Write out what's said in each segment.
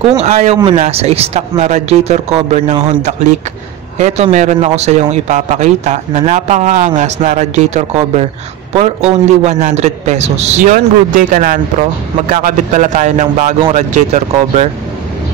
Kung ayaw mo na sa stock na radiator cover ng Honda Click, eto meron ako sa iyong ipapakita na napakaangas na radiator cover for only 100 pesos. Yon, good day Kanan Pro. Magkakabit pala tayo ng bagong radiator cover.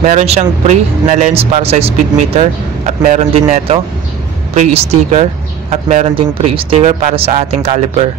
Meron siyang free na lens para sa speedometer at meron din neto free sticker at meron ding free sticker para sa ating caliper.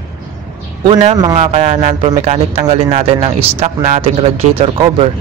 Una, mga Kanan Pro mechanic, tanggalin natin ng stock na ating radiator cover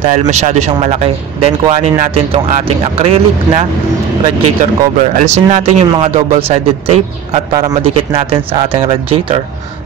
dahil masyado siyang malaki. Then kuhanin natin tong ating acrylic na radiator cover. Alisin natin yung mga double-sided tape at para madikit natin sa ating radiator.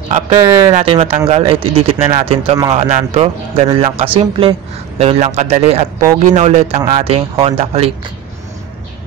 After natin matanggal ay idikit na natin to mga Kanan Pro. Ganun lang kasimple, ganun lang kadali at pogi na ulit ang ating Honda Click.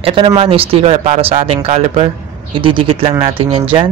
Ito naman yung sticker para sa ating caliper. Ididikit lang natin yan dyan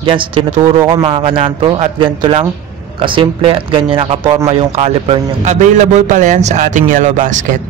sa tinuturo ko mga Kanan Pro at ganito lang kasimple at ganyan nakaporma yung caliper nyo. Available pala yan sa ating yellow basket.